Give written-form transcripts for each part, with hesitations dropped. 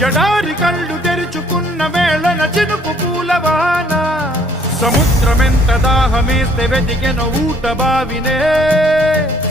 జడారి కళ్ళు తెరుచుకున్న వేళన చినుకు పూలవాన సముద్రమెంత దాహమేస్తే వెతికెన ఊట బావినే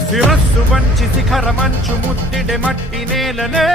శిరస్సు వంచి శిఖర మంచు ముద్దిడె మట్టి నేలనే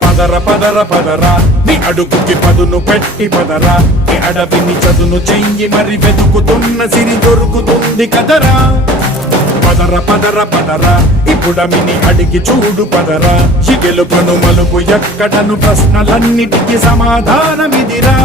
పదర పదర పదరా నీ అడుగుకి పదును పెట్టి పదరా నీ అడవిని చదును చెయ్యి మరి వెతుకుతున్న సిరి దొరుకుతుంది కదరా పదర పదర పదరా ఇప్పుడమిని అడిగి చూడు పదరా ఈ గెలుపను మలుపు ఎక్కడను ప్రశ్నలన్నిటికీ సమాధానమిదిరా